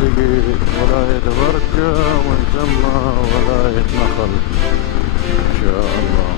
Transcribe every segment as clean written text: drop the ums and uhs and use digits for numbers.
منطقة ولاية بركة وتسمى ولاية نخل إن شاء الله.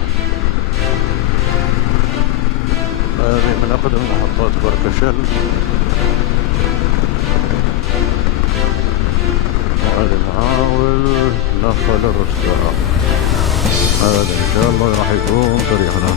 هذه من أقدم محطات بركشل، وهذا معاول نخل الرساء. هذا إن شاء الله راح يكون طريقنا.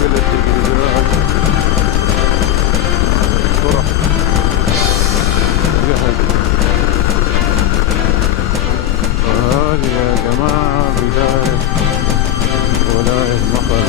كل التجهيزات الفرح جهز. وهذه يا جماعة بداية ولاية نخل.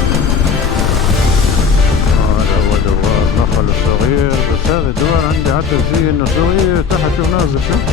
هذا هو دوار نخل الصغير، بس هذا الدوار عندي عدل فيه انه صغير تحت شوف نازل شوف،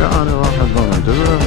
يعني واحد ما منتبه.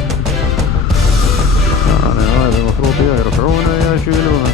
يعني هذا المفروض يا يرفعونه يا يشيلونه،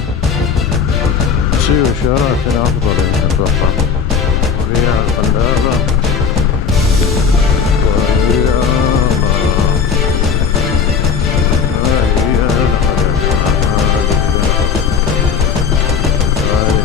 يسوي الشارات هنا افضل اتوقع. وفيها القلابة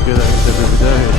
كذا انت ببداية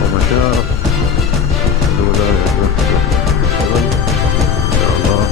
ومشارف الولاية ان شاء الله.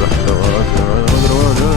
تحت وادي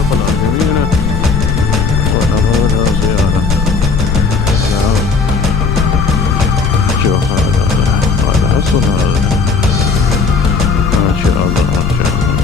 طلع جميلة ونبغى زيادة. نعم شوف هذا حصن هذا ما شاء الله ما شاء الله.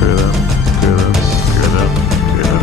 كذا كذا كذا كذا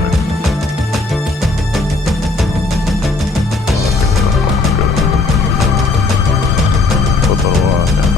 خطوات ان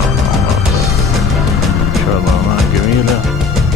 شاء الله. جميلة،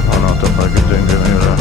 مناطقها جدا جميلة.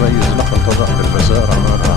مميز نخل طبعا المزارع مالها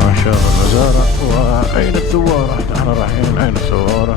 ما شاء الله. المزارع وعين الثوارة، احنا رايحين عين الثوارة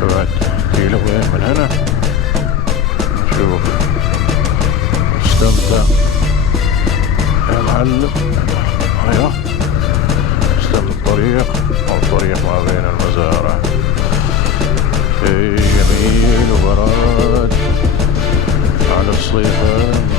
تبعد كيلوين من هنا. شوف استمتع يا معلم. ايوه استمتع الطريق او الطريق ما بين المزارع. جميل وبراد على الصيف.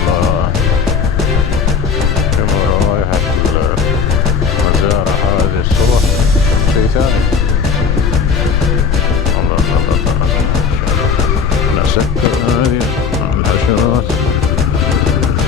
الله شوفوا روايح المزارع هذه الصبح شيء ثاني. الله الله الله الله. نسكر هذه الحشرات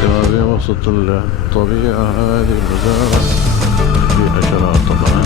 كما في وسط الطبيعة. هذه المزارع في حشرات طبعا.